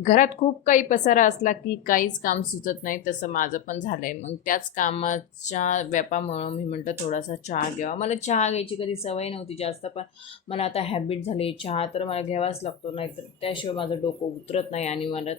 घरात खूप काही पसारा असला की काहीच काम सुचत नाही, तसं माझं पण झालं आहे. मग त्याच कामाच्या व्यापामुळं मी म्हटलं थोडासा चहा घ्यावा. मला चहा घ्यायची कधी सवय नव्हती जास्त, पण मला आता हॅबिट झाली चहा, तर मला घ्यावाच लागतो, नाही तर त्याशिवाय माझं डोकं उतरत नाही. आणि मला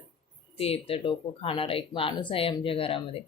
ते तर डोकं खाणारा एक माणूस आहे आमच्या घरामध्ये,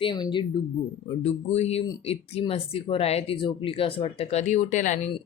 ते म्हणजे डुग्गू. डुग्गू ही इतकी मस्तीखोर आहे, ती झोपली का असं वाटतं कधी उठेल, आणि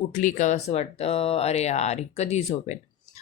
उठली का असं वाटतं अरे यार ही कधी झोपेल.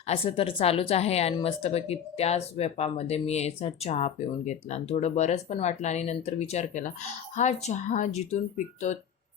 असं तर चालूच आहे. आणि मस्तपैकी त्याच व्यापामध्ये मी याचा चहा पिऊन घेतला आणि थोडं बरंच पण वाटलं. आणि नंतर विचार केला, हा चहा जिथून पिकतो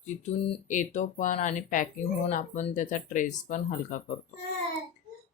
तिथून येतो पण, आणि पॅकिंग होऊन आपण त्याचा ट्रेस पण हलका करतो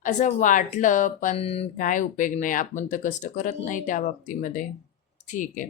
असं वाटलं. पण काय उपयोग नाही, आपण तर कष्ट करत नाही त्या बाबतीमध्ये. ठीक आहे.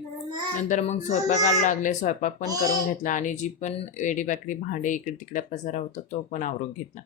नंतर मग स्वयंपाकाला लागले, स्वयंपाक पण करून घेतला, आणि जी पण वेडीबाकडी भांडे इकडे तिकडे पसारा होता तो पण आवरून घेतला.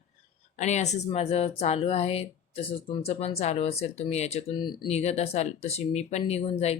आणि असंच माझं चालू आहे. तसंच तुमचं पण चालू असेल, तुम्ही याच्यातून निघत असाल तशी मी पण निघून जाईल.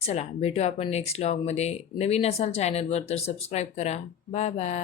चला भेटू आपण नेक्स्ट व्लॉगमध्ये. नवीन असाल चॅनलवर तर सबस्क्राईब करा. Bye bye.